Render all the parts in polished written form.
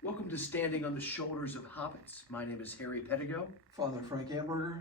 Welcome to Standing on the Shoulders of Hobbits. My name is Harry Pettigo. Father Frank Amberger.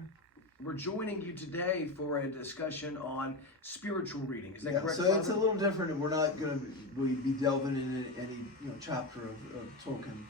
We're joining you today for a discussion on spiritual reading. Is that correct, So Father? it's a little different, and we're not going to be delving into any chapter of Tolkien.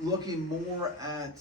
Looking more at,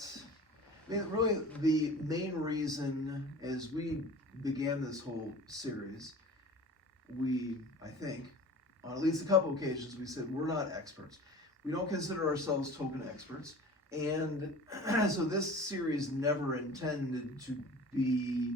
really the main reason as we began this whole series, I think, on at least a couple occasions, we said we're not experts. We don't consider ourselves Tolkien experts. And so this series never intended to be,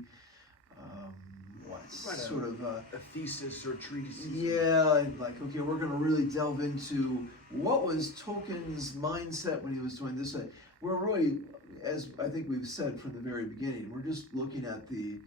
a thesis or treatise. Yeah, like, okay, we're going to really delve into what was Tolkien's mindset when he was doing this. We're really, as I think we've said from the very beginning, we're just looking at the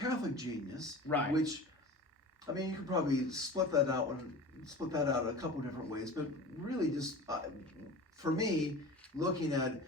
Catholic genius, right? Which, you could probably split that out a couple different ways, but really just for me, looking at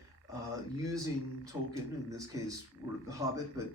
using Tolkien, in this case, we're the Hobbit, but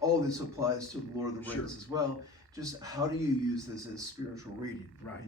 all this applies to the Lord of the Rings as well. Just how do you use this as spiritual reading? Right.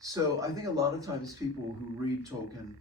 So I think a lot of times people who read Tolkien,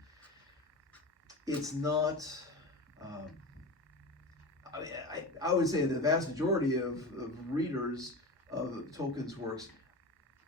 it's not. I would say the vast majority of readers of Tolkien's works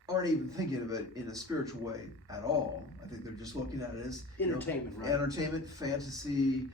aren't even thinking of it in a spiritual way at all. I think they're just looking at it as entertainment, right? Entertainment, fantasy,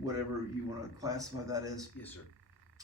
whatever you want to classify that as. Yes, sir.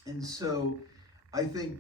And so I think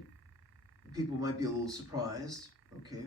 people might be a little surprised. Okay,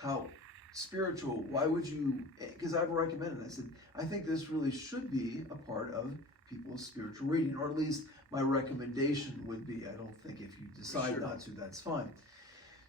how spiritual? Why would you? Because I've recommended. I said I think this really should be a part of people's spiritual reading, or at least my recommendation would be. I don't think if you decide not to, that's fine.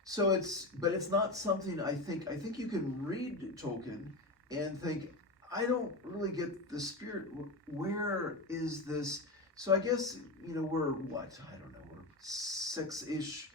So but it's not something I think you can read Tolkien and think, I don't really get the spirit. Where is this? So I guess, we're what? I don't know, we're 6-ish,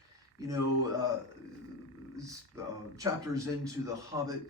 chapters into The Hobbit.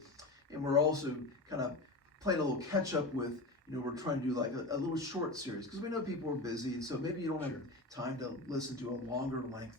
And we're also kind of playing a little catch up with, we're trying to do like a little short series because we know people are busy. And so maybe you don't have time to listen to a longer length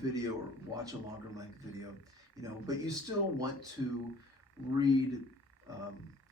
video or watch a longer length video, but you still want to read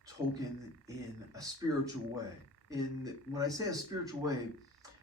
Tolkien in a spiritual way. When I say a spiritual way,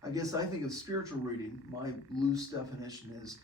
I guess I think of spiritual reading, my loose definition is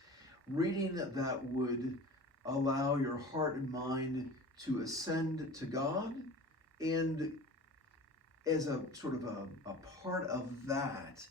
reading that would allow your heart and mind to ascend to God, and as a sort of a part of that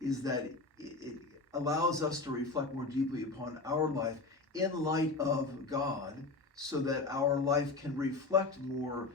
is that it allows us to reflect more deeply upon our life in light of God, so that our life can reflect more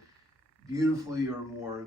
beautifully or more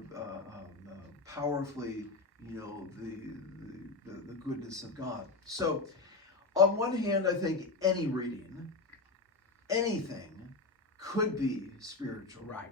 powerfully, the goodness of God. So, on one hand, I think any reading, anything, could be spiritual, right?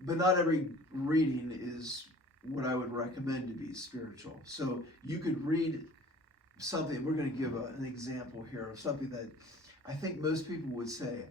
But not every reading is what I would recommend to be spiritual. So you could read something. We're going to give an example here of something that I think most people would say,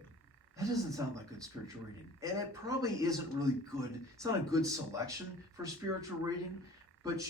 that doesn't sound like good spiritual reading. And it probably isn't really good. It's not a good selection for spiritual reading, but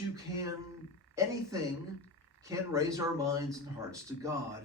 anything can raise our minds and hearts to God.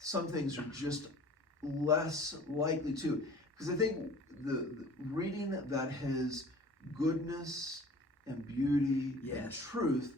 Some things are just less likely to. Because I think the reading that has goodness and beauty and truth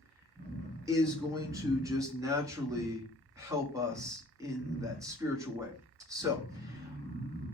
is going to just naturally help us in that spiritual way. So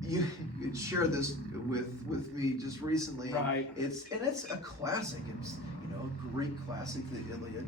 you could share this with me just recently. Right. It's a classic. It's a great classic, the Iliad,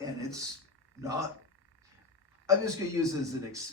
and it's not. I'm just going to use it as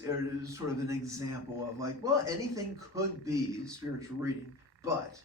sort of an example of anything could be spiritual reading, but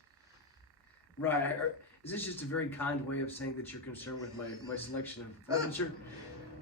right. Is this just a very kind way of saying that you're concerned with my selection of literature?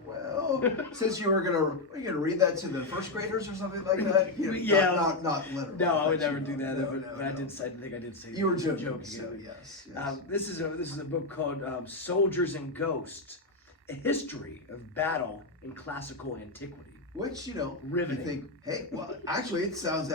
Well, since you were gonna read that to the first graders or something like that, not literally. No, I would never do that. But I think I did say you were joking. So yes. This is a book called Soldiers and Ghosts: A History of Battle in Classical Antiquity. Which riveting. You think, hey, well, actually, it sounds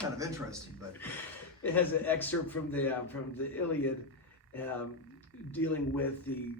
kind of interesting, but it has an excerpt from the Iliad. Dealing with the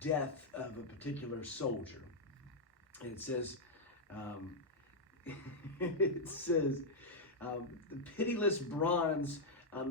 death of a particular soldier, and it says The pitiless bronze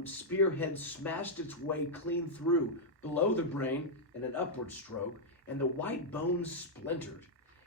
spearhead smashed its way clean through, below the brain in an upward stroke, and the white bones splintered,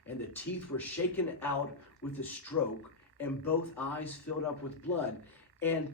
and the teeth were shaken out with the stroke, and both eyes filled up with blood. And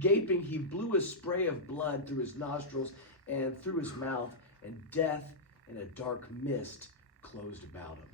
gaping, he blew a spray of blood through his nostrils and through his mouth, and death and a dark mist closed about him.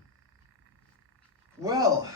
Well,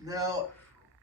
now,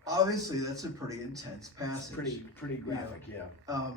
obviously, that's a pretty intense passage. Pretty graphic, yeah.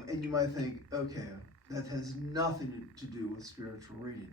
And you might think, okay, that has nothing to do with spiritual reading.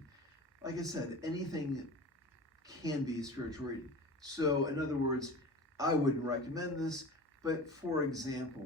Like I said, anything can be spiritual reading. So, in other words, I wouldn't recommend this, but for example,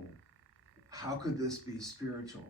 how could this be spiritual?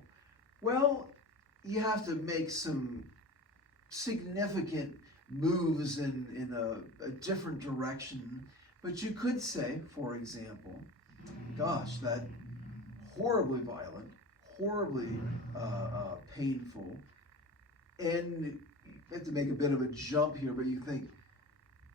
Well, you have to make some significant moves in a different direction. But you could say, for example, gosh, that horribly violent, horribly painful, and you have to make a bit of a jump here, but you think,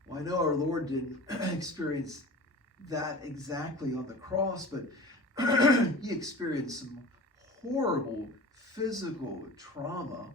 well, I know our Lord didn't experience that exactly on the cross, but he experienced some horrible physical trauma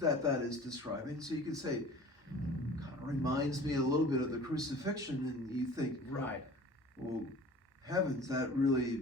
that is describing. So you could say, kind of reminds me a little bit of the crucifixion, and you think, right, well, heavens, that really,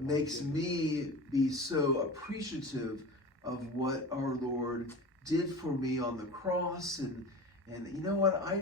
makes me be so appreciative of what our Lord did for me on the cross, and you know what, I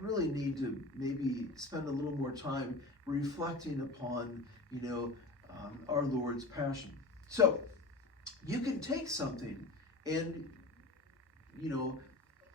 really need to maybe spend a little more time reflecting upon, our Lord's passion. So you can take something and,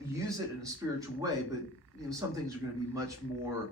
use it in a spiritual way, but some things are going to be much more,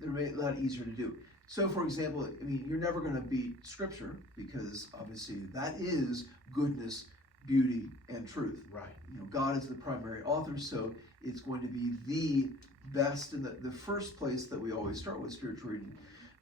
they're a lot easier to do. So, for example, you're never going to beat Scripture, because obviously that is goodness, beauty, and truth. Right. God is the primary author, so it's going to be the best and the first place that we always start with spiritual reading.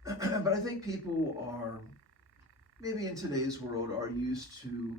But I think people are, maybe in today's world, are used to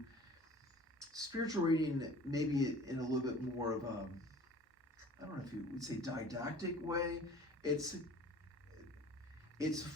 spiritual reading maybe in a little bit more of a, I don't know if you would say didactic way. It's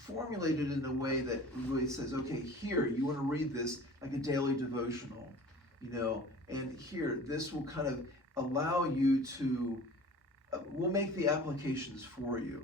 formulated in a way that really says, okay, here, you want to read this like a daily devotional, and here, this will kind of allow you to, we'll make the applications for you.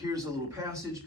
Here's a little passage,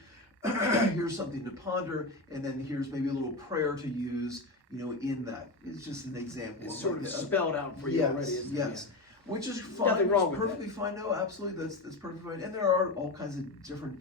here's something to ponder, and then here's maybe a little prayer to use, in that. It's just an example. It's sort of spelled out for you already, isn't it? Yes. Which is fine. Nothing wrong with perfectly fine. No, absolutely. That's perfectly fine. And there are all kinds of different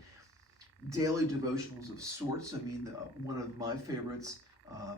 daily devotionals of sorts. One of my favorites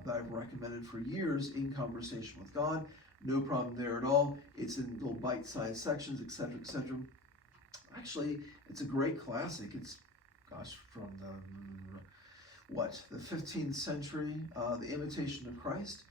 that I've recommended for years, In Conversation with God. No problem there at all. It's in little bite-sized sections, etc., etc. Actually, it's a great classic. It's, from the 15th century, The Imitation of Christ.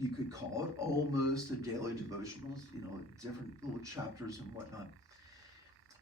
You could call it almost a daily devotional, different little chapters and whatnot.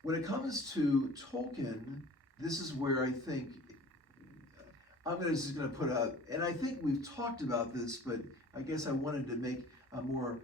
When it comes to Tolkien, this is where I think I'm just going to put out, and I think we've talked about this, but I guess I wanted to make a more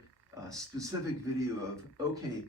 specific video of, okay,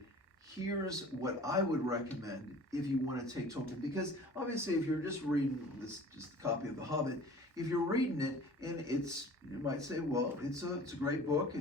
here's what I would recommend if you want to take Tolkien. Because obviously if you're just reading this, just a copy of The Hobbit, if you're reading it and you might say, well, it's a great book,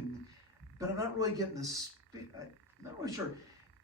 but I'm not really getting this, I'm not really sure.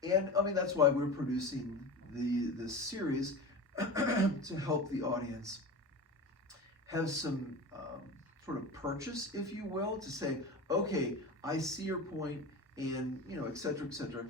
And that's why we're producing this series to help the audience have some sort of purchase, if you will, to say, okay, I see your point, and et cetera, et cetera.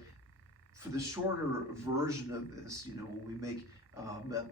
For the shorter version of this, when we make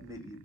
maybe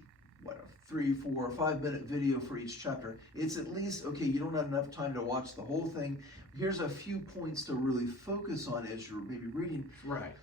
a 3, 4, or 5 minute video for each chapter, it's at least, okay, you don't have enough time to watch the whole thing. Here's a few points to really focus on as you're maybe reading. Right.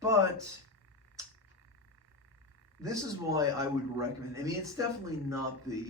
But this is why I would recommend, it's definitely not the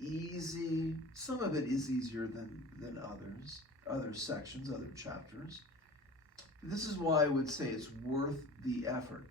easy, some of it is easier than others, other sections, other chapters. This is why I would say it's worth the effort.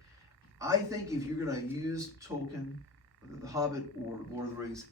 I think if you're going to use Tolkien, whether The Hobbit or Lord of the Rings,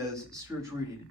as spiritual reading,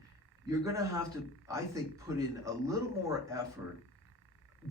you're going to have to, I think, put in a little more effort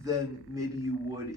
than maybe you would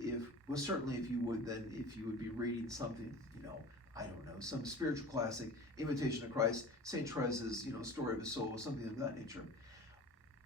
certainly if you would be reading something, I don't know, some spiritual classic, Imitation of Christ, St. Therese's, Story of a Soul, something of that nature.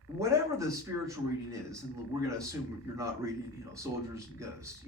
Whatever the spiritual reading is, and we're going to assume you're not reading, Soldiers and Ghosts,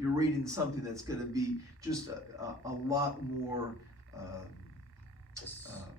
you're reading something that's going to be just a lot more...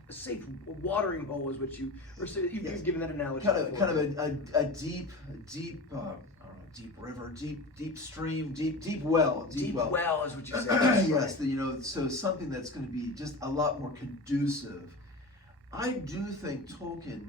a safe watering hole is what you've given that analogy. Kind of a deep, I don't know, deep river, deep stream, deep well. Deep well is what you said. Yes, so something that's going to be just a lot more conducive. I do think Tolkien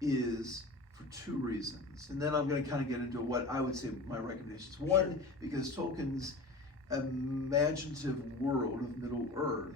is, for two reasons, and then I'm going to kind of get into what I would say my recommendations. One, because Tolkien's imaginative world of Middle Earth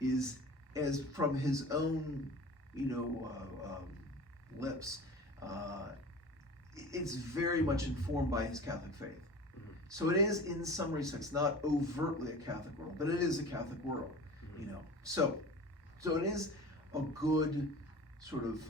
is, as from his own, lips, it's very much informed by his Catholic faith. Mm-hmm. So it is, in some respects, not overtly a Catholic world, but it is a Catholic world, mm-hmm. So it is a good sort of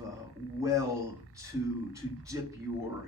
well to dip your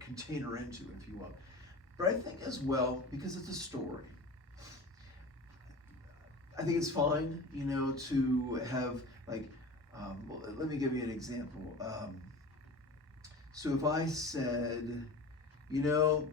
container into, if you will. But I think as well, because it's a story, I think it's fine, to have, like, let me give you an example. So if I said,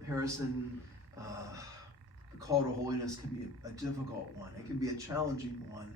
Harrison, the call to holiness can be a difficult one. It can be a challenging one.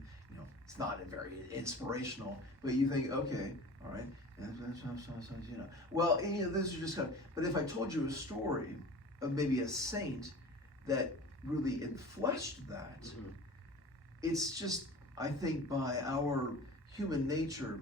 It's not a very inspirational, but you think, okay, all right. Well, those are just kind of, but if I told you a story of maybe a saint that really enfleshed that, mm-hmm. It's just, I think by our human nature,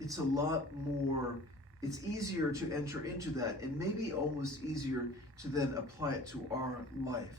it's a lot more, it's easier to enter into that, and maybe almost easier to then apply it to our life.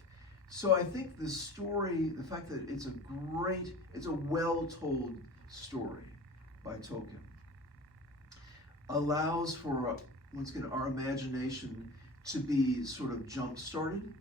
So I think the story, the fact that it's a well-told story by Tolkien, allows for, once again, our imagination to be sort of jump-started.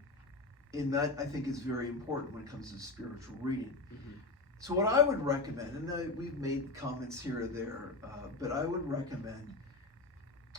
And that, I think, is very important when it comes to spiritual reading. Mm-hmm. So what I would recommend, and we've made comments here or there, but I would recommend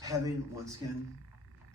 having, once again,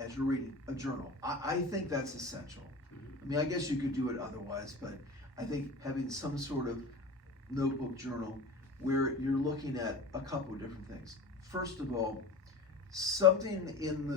as you're reading, a journal. I think that's essential. Mm-hmm. I mean, I guess you could do it otherwise, but I think having some sort of notebook journal where you're looking at a couple of different things. First of all, something in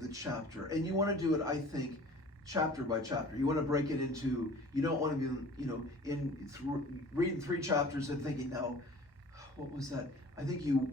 the chapter, and you want to do it, I think, chapter by chapter. You want to break it into, you don't want to be, reading 3 chapters and thinking, now, what was that? I think you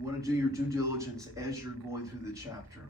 want to do your due diligence as you're going through the chapter.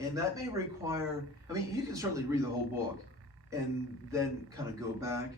And that may require, you can certainly read the whole book and then kind of go back,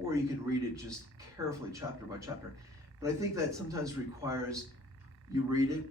or you can read it just carefully chapter by chapter. But I think that sometimes requires you read it,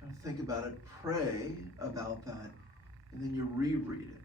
kind of think about it, pray about that, and then you reread it,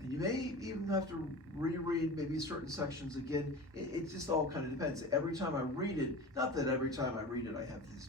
And you may even have to reread maybe certain sections again. It just all kind of depends. Every time I read it, not that every time I read it I have these,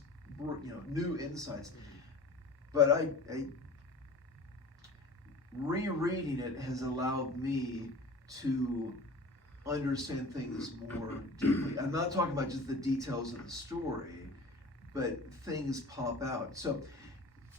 new insights, but I rereading it has allowed me to understand things more deeply. I'm not talking about just the details of the story, but things pop out. So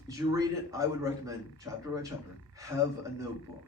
as you read it, I would recommend chapter by chapter, have a notebook.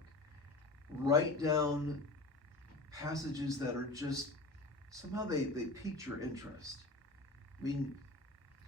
Write down passages that are just, somehow they piqued your interest.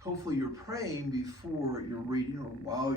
Hopefully you're praying before you're reading, or while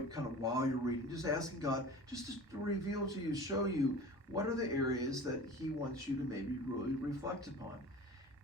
you're reading, just asking God just to reveal to you, show you what are the areas that He wants you to maybe really reflect upon.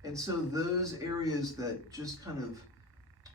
And so those areas that just kind of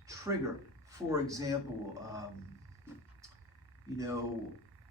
trigger, for example,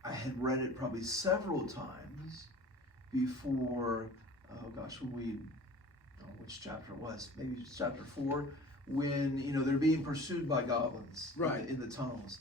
I had read it probably several times before, which chapter it was, maybe chapter 4, when, they're being pursued by goblins, right, in the tunnels.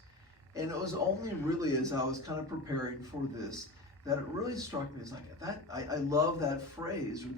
And it was only really as I was kind of preparing for this that it really struck me as like that. I love that phrase, or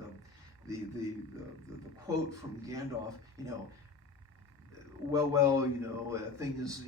the quote from Gandalf, things,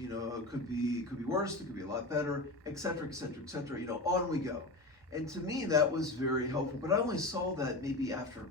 could be worse, it could be a lot better, etc., etc., etc., on we go. And to me, that was very helpful. But I only saw that maybe after,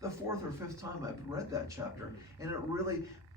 the 4th or 5th time I've read that chapter. And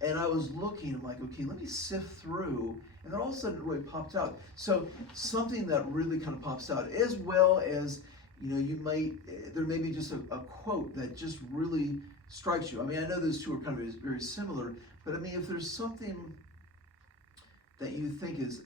and I was looking, I'm like, okay, let me sift through. And then all of a sudden it really popped out. So something that really kind of pops out, as well as, you might, there may be just a quote that just really strikes you. I mean, I know those two are kind of very similar, but I mean, if there's something that you think is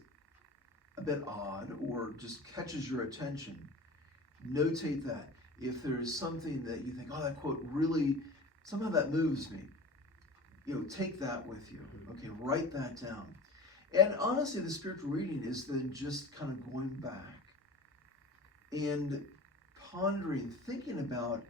a bit odd or just catches your attention, notate that. If there is something that you think, oh, that quote really, somehow that moves me, take that with you. Okay, write that down. And honestly, the spiritual reading is then just kind of going back and pondering, thinking about,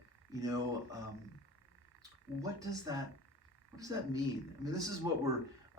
what does that mean? I mean, this is what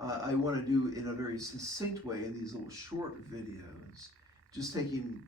I want to do in a very succinct way in these little short videos, just taking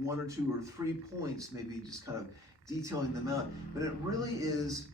1 or 2 or 3 points, maybe just kind of detailing them out. But it really is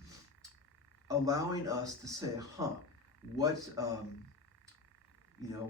allowing us to say, what,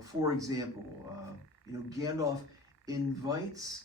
for example, Gandalf invites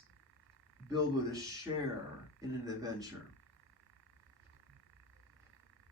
Bilbo to share in an adventure.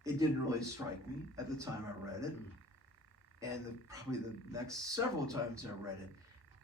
It didn't really strike me at the time I read it, and probably the next several times I read it.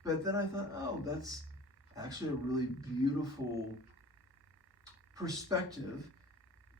But then I thought, oh, that's actually a really beautiful perspective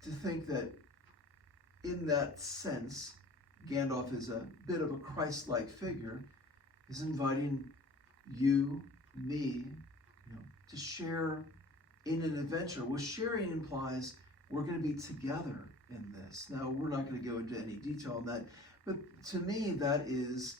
to think that in that sense, Gandalf is a bit of a Christ-like figure, is inviting you, me, to share in an adventure. Well, sharing implies we're going to be together in this. Now, we're not going to go into any detail on that, but to me, that is,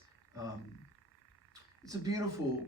it's a beautiful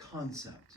concept.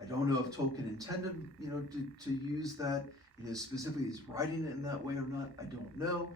I don't know if Tolkien intended, to use that, specifically he's writing it in that way or not. I don't know.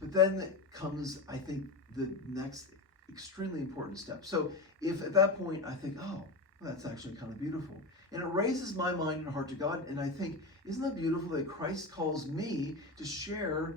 But then comes, I think, the next extremely important step. So if at that point I think, oh, well, that's actually kind of beautiful, and it raises my mind and heart to God, and I think, isn't that beautiful that Christ calls me to share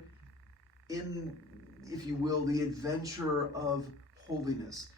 in, if you will, the adventure of holiness,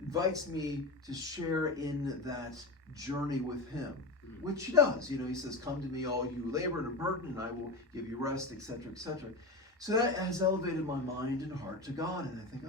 invites me to share in that journey with him, which he does. He says, come to me all you labor and are burdened, and I will give you rest, etc., etc. So that has elevated my mind and heart to God, and I think,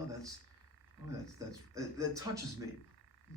that touches me.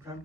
Okay.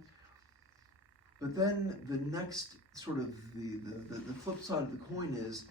But then the next sort of the flip side of the coin is,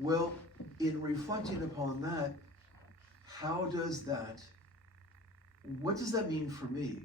well, in reflecting upon that, what does that mean for me?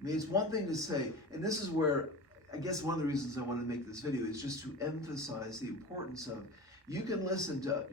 I mean, it's one thing to say, and this is where, I guess one of the reasons I want to make this video is just to emphasize the importance of, you can listen to,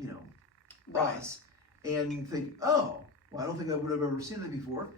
us and think, oh, well, I don't think I would have ever seen that before.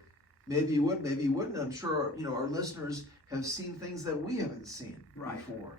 Maybe you would, maybe you wouldn't. I'm sure, our listeners have seen things that we haven't seen before.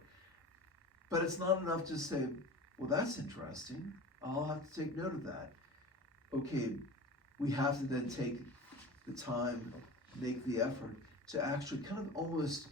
But it's not enough to say, well, that's interesting. I'll have to take note of that. Okay, we have to then take the time, make the effort to actually kind of almost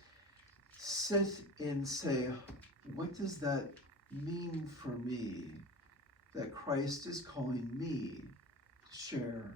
sit and say, what does that mean for me that Christ is calling me to share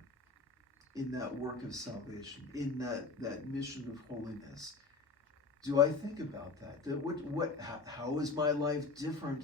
in that work of salvation, in that mission of holiness? Do I think about that? How is my life different,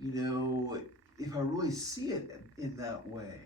if I really see it in that way?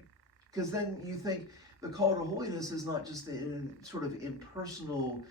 Because then you think the call to holiness is not just in sort of impersonal,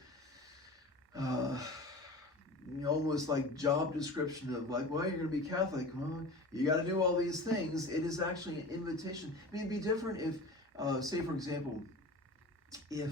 almost like job description of like, well, you're going to be Catholic. Well, you got to do all these things. It is actually an invitation. I mean, it'd be different if, say, for example, if,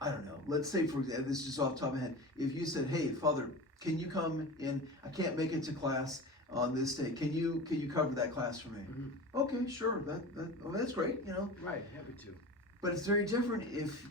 I don't know, let's say, for example, this is just off the top of my head, if you said, hey, Father, can you come in? I can't make it to class on this day. Can you cover that class for me? Mm-hmm. Okay, sure. That's great, Right, happy to. But it's very different if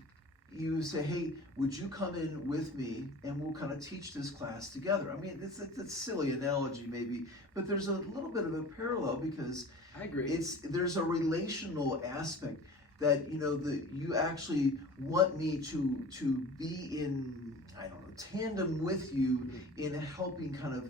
you say, hey, would you come in with me and we'll kind of teach this class together? I mean, it's a silly analogy maybe, but there's a little bit of a parallel because I agree. There's a relational aspect that, you actually want me to be in, I don't know, tandem with you in helping kind of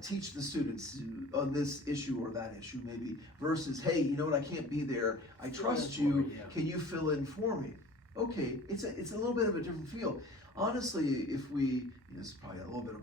teach the students on this issue or that issue maybe, versus, hey, you know what, I can't be there. I trust you. Can you fill in for me? Okay, it's a little bit of a different feel. Honestly, if we, this is probably a little bit of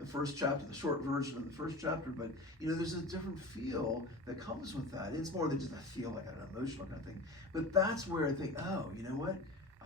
the first chapter, the short version of the first chapter, but there's a different feel that comes with that. It's more than just a feel, like an emotional kind of thing. But that's where I think, oh, you know what?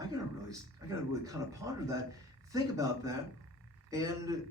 I gotta really kind of ponder that, think about that, and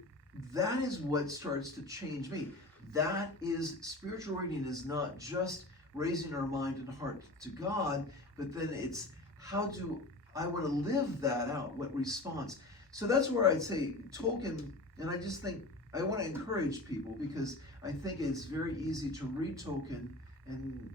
that is what starts to change me. That is, spiritual reading is not just raising our mind and heart to God, but then it's how do I want to live that out, what response. So that's where I'd say Tolkien, and I just think I want to encourage people, because I think it's very easy to read Tolkien and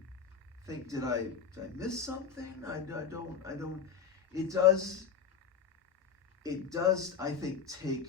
think, did I miss something? I don't. It does, I think, take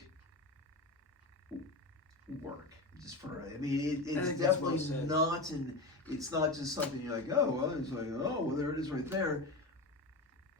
work. Just for, I mean, it's definitely not, and it's not just something you're like, oh, well, it's like, oh, well, there it is right there.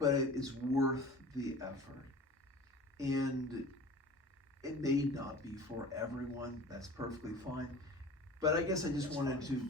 But it is worth the effort. And it may not be for everyone. That's perfectly fine. But I guess I just wanted to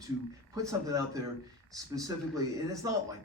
put something out there specifically, and it's not like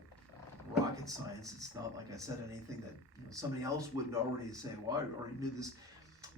rocket science. It's not, like I said, anything that somebody else wouldn't already say, well, I already knew this.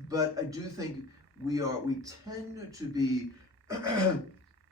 But I do think we tend to be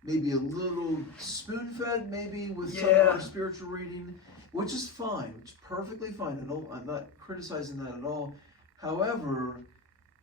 maybe a little spoon-fed, maybe, with some of our spiritual reading, which is fine, which is perfectly fine. I'm not criticizing that at all. However,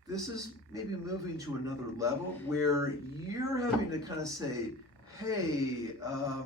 this is maybe moving to another level where you're having to kind of say, hey, I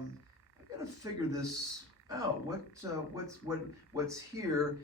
got to figure this out. What's here?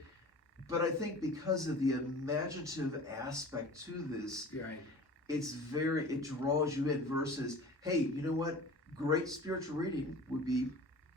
But I think because of the imaginative aspect to this, it draws you in, versus, hey, you know what? Great spiritual reading would be,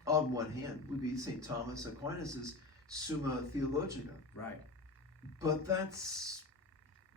on one hand, would be St. Thomas Aquinas's Summa Theologica. Right. But that's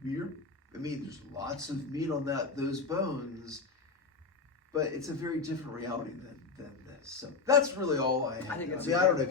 weird. I mean, there's lots of meat on those bones, but it's a very different reality than this. So that's really all I have. I don't know if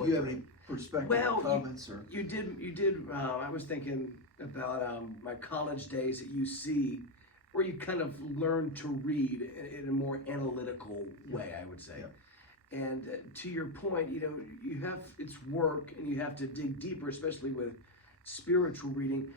you have any perspective or comments. You did. I was thinking about my college days at UC, where you kind of learn to read in a more analytical way, I would say. Yeah. And to your point, you have, it's work, and you have to dig deeper, especially with spiritual reading.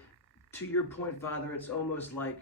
To your point, Father, it's almost like,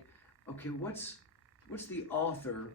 okay, what's the author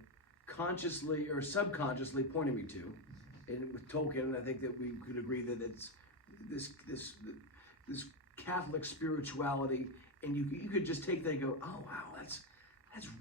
consciously or subconsciously pointing me to? And with Tolkien, I think that we could agree that it's this Catholic spirituality, and you could just take that and go, oh wow, that's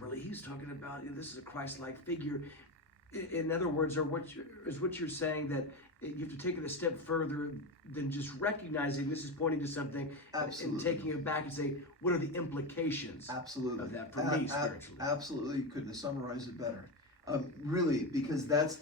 really, he's talking about, this is a Christ-like figure. In other words, what you're saying, that you have to take it a step further than just recognizing this is pointing to something. Absolutely. And taking it back and say, what are the implications Absolutely. Of that for me spiritually? Absolutely, you couldn't have summarized it better. Really, because that's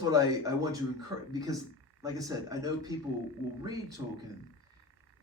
what I want to encourage, because like I said, I know people will read Tolkien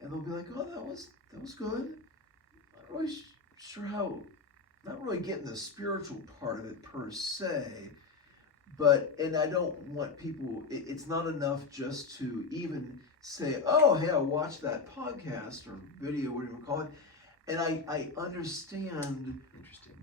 and they'll be like, oh, that was good. Not really sure how, not really getting the spiritual part of it per se. And I don't want people, it's not enough just to even say, oh, hey, I watched that podcast or video, whatever you call it, and I understand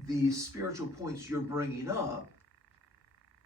the spiritual points you're bringing up,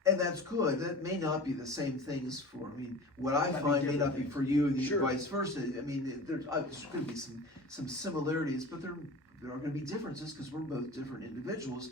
and that's good. That may not be the same things for, what I find may not be for you, and vice versa. There's going to be some similarities, but there are going to be differences, because we're both different individuals.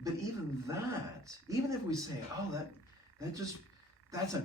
But even if we say, oh, that's a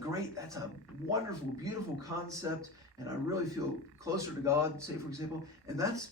wonderful, beautiful concept, and I really feel closer to God, say, for example, and that's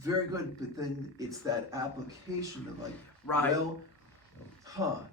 very good, but then it's that application of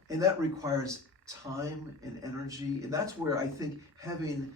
and that requires time and energy, and that's where I think having,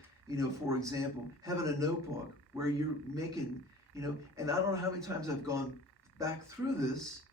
for example, having a notebook where you're making, and I don't know how many times I've gone back through this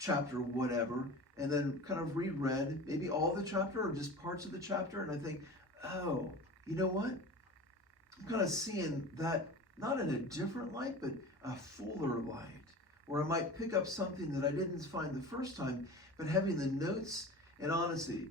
chapter, whatever, and then kind of reread maybe all the chapter or just parts of the chapter, and I think, oh, you know what? I'm kind of seeing that not in a different light, but a fuller light, where I might pick up something that I didn't find the first time, but having the notes. And honestly,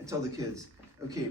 I tell the kids, okay,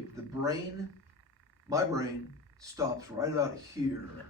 my brain stops right about here,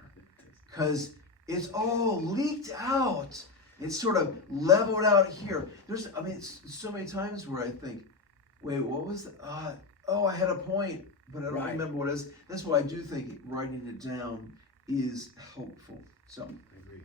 because it's all leaked out. It's sort of leveled out here. It's so many times where I think, wait, what was that? I had a point, but I don't remember what it is. That's why I do think writing it down is helpful. So I agree.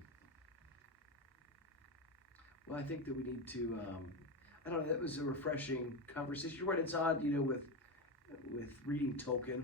Well, I think that we need to, I don't know, that was a refreshing conversation. You're right, it's odd, with reading Tolkien.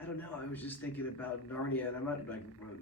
I don't know, I was just thinking about Narnia, and I'm not like, I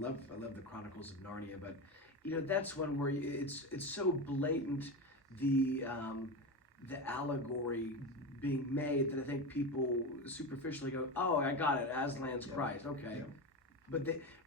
love the Chronicles of Narnia, but that's one where it's so blatant, the allegory being made, that I think people superficially go, oh, I got it, Aslan's Christ, okay. Yeah.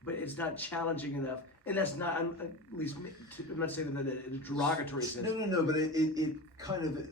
But it's not challenging enough, and that's not, at least, I'm not saying that in a derogatory sense. No, but it kind of,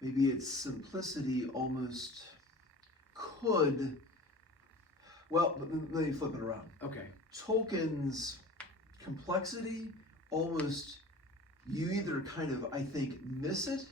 maybe its simplicity almost could, well, let me flip it around. Okay. Tolkien's complexity almost, you either kind of, I think, miss it,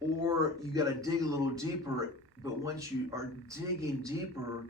or you got to dig a little deeper. But once you are digging deeper,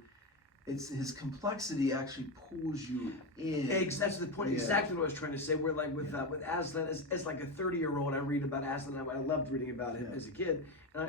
it's his complexity actually pulls you in. That's the point. Yeah. Exactly what I was trying to say. We're like with Aslan, as like a 30-year-old, I read about Aslan. I loved reading about him as a kid. And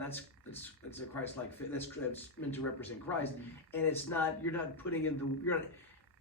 that's a Christ-like fit. That's meant to represent Christ. Mm-hmm. And it's not. You're not putting in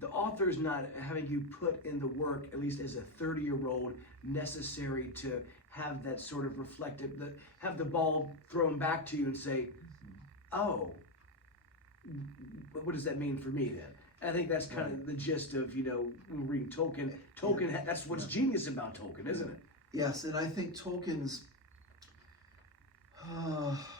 the author's not having you put in the work, at least as a 30-year-old, necessary to have that sort of reflective, have the ball thrown back to you and say, oh, what does that mean for me then? I think that's kind of the gist of, when we're reading Tolkien. Tolkien, that's what's genius about Tolkien, isn't it? Yes, and I think Tolkien's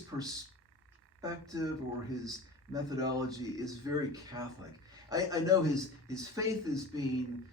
perspective or his methodology is very Catholic. I know his faith is being,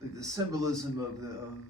the symbolism of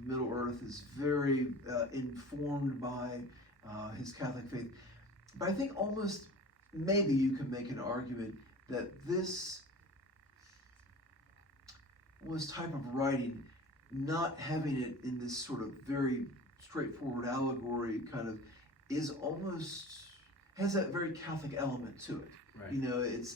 Middle Earth is very informed by his Catholic faith. But I think almost maybe you can make an argument that this type of writing, not having it in this sort of very straightforward allegory kind of, is almost, has that very Catholic element to it. Right. It's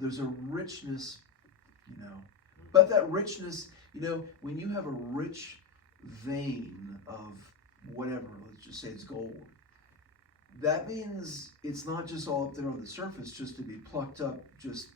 there's a richness, but that richness, when you have a rich vein of whatever, let's just say it's gold, that means it's not just all up there on the surface just to be plucked up, just,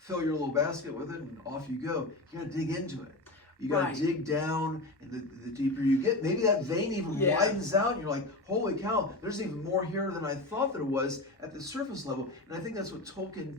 fill your little basket with it and off you go. You got to dig into it. You got to dig down, and the deeper you get, maybe that vein even widens out, and you're like, holy cow, there's even more here than I thought there was at the surface level. And I think that's what Tolkien,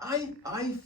I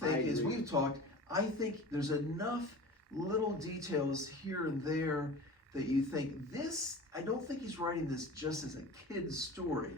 think, as we've talked, I think there's enough little details here and there that you think this, I don't think he's writing this just as a kid's story.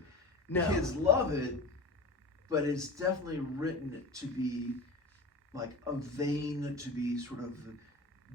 No. Kids love it, but it's definitely written to be like a vein to be sort of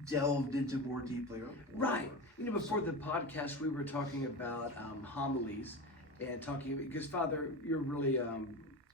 delved into more deeply. Right. Before the podcast, we were talking about homilies and talking, because Father, you're really,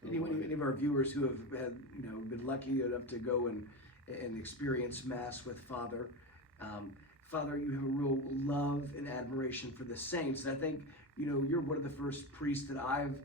any of our viewers who have been lucky enough to go and experience Mass with Father, Father, you have a real love and admiration for the saints. And I think, you're one of the first priests that I've,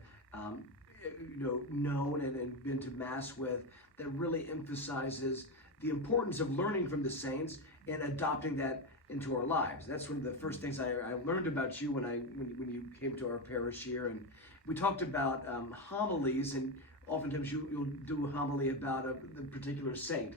known and been to Mass with, that really emphasizes the importance of learning from the saints and adopting that into our lives. That's one of the first things I learned about you when you came to our parish here. And we talked about homilies, and oftentimes you'll do a homily about a particular saint.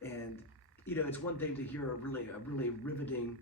And it's one thing to hear a really riveting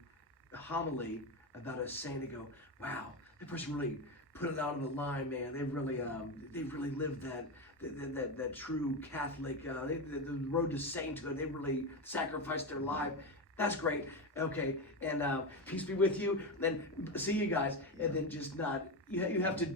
homily about a saint and go, wow, that person really put it out on the line, man. They really lived that true Catholic, the road to sainthood. They really sacrificed their life. That's great. Okay, and peace be with you. Then see you guys, and then just not. You have to.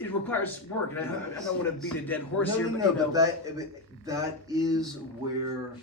It requires work, and I don't want to beat a dead horse here. But that is where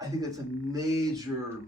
I think that's a major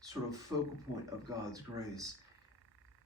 sort of focal point of God's grace.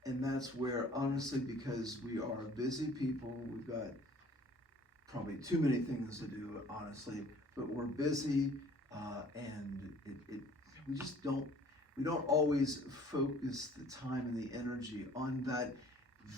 And that's where, honestly, because we are busy people, we've got probably too many things to do, honestly, but we're busy, and we just don't always focus the time and the energy on that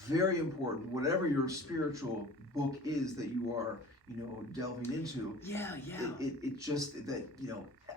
very important, whatever your spiritual book is that you are, delving into. Yeah. It just, that,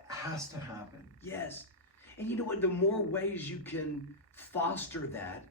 has to happen. Yes. And you know what? The more ways you can foster that,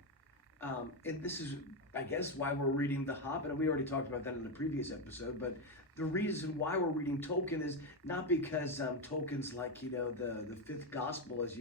and this is, I guess, why we're reading The Hobbit, and we already talked about that in the previous episode, but the reason why we're reading Tolkien is not because Tolkien's like, the fifth gospel, as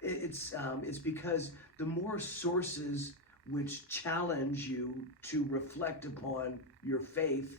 it's because the more sources which challenge you to reflect upon your faith,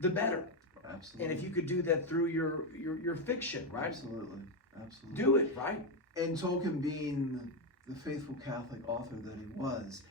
the better. Absolutely. And if you could do that through your fiction, right? Absolutely. Absolutely. Do it, right? And Tolkien, being the faithful Catholic author that he was,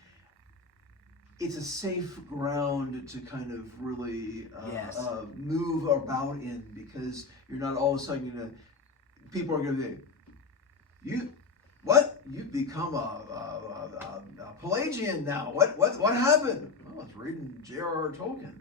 it's a safe ground to kind of really Yes. move about in, because you're not all of a sudden going to, people are going to be, you've become a Pelagian now. What happened? Well, I was reading J.R.R. Tolkien.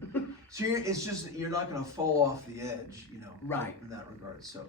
So you're not going to fall off the edge, Right. in that regard. So,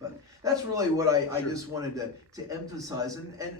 but that's really what I Sure. just wanted to emphasize and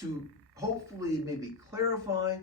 to hopefully maybe clarify,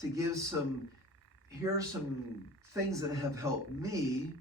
to give here are some things that have helped me,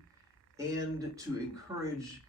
and to encourage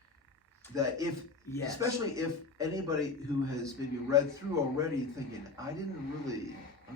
that Yes. especially if anybody who has maybe read through already thinking, I'm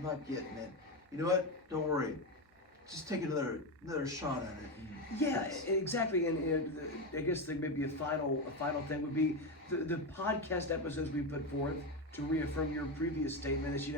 not getting it. You know what? Don't worry. Just take another shot at it. Yeah, exactly. And I guess maybe a final thing would be the podcast episodes we put forth to reaffirm your previous statement is,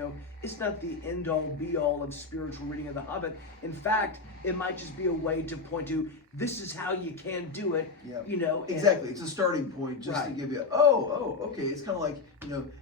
it's not the end all be all of spiritual reading of the Hobbit. In fact, it might just be a way to point to, this is how you can do it. Yeah. Exactly. It's a starting point just to Right. give you, okay. It's kind of like,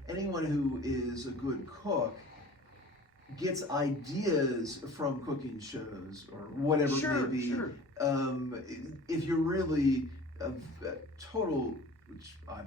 anyone who is a good cook gets ideas from cooking shows or whatever it may be. Sure. If you're really a total, which I'm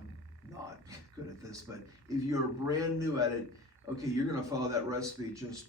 not good at this, but if you're brand new at it, okay, you're going to follow that recipe just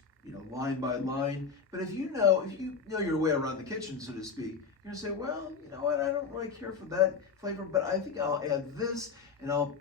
line by line. But if you know your way around the kitchen, so to speak, you're going to say, well, you know what, I don't really care for that flavor, but I think I'll add this, and I'll,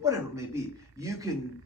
whatever it may be. You can,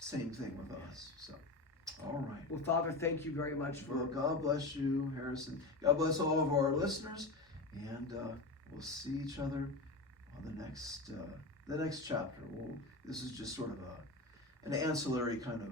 same thing with us. So, all right. Well, Father, thank you very much Well, God bless you, Harrison. God bless all of our listeners, and we'll see each other on the next chapter. This is just sort of an ancillary kind of,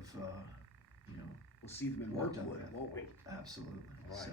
We'll see them in Worked on Workwood, that. won't we? Absolutely. All right. So,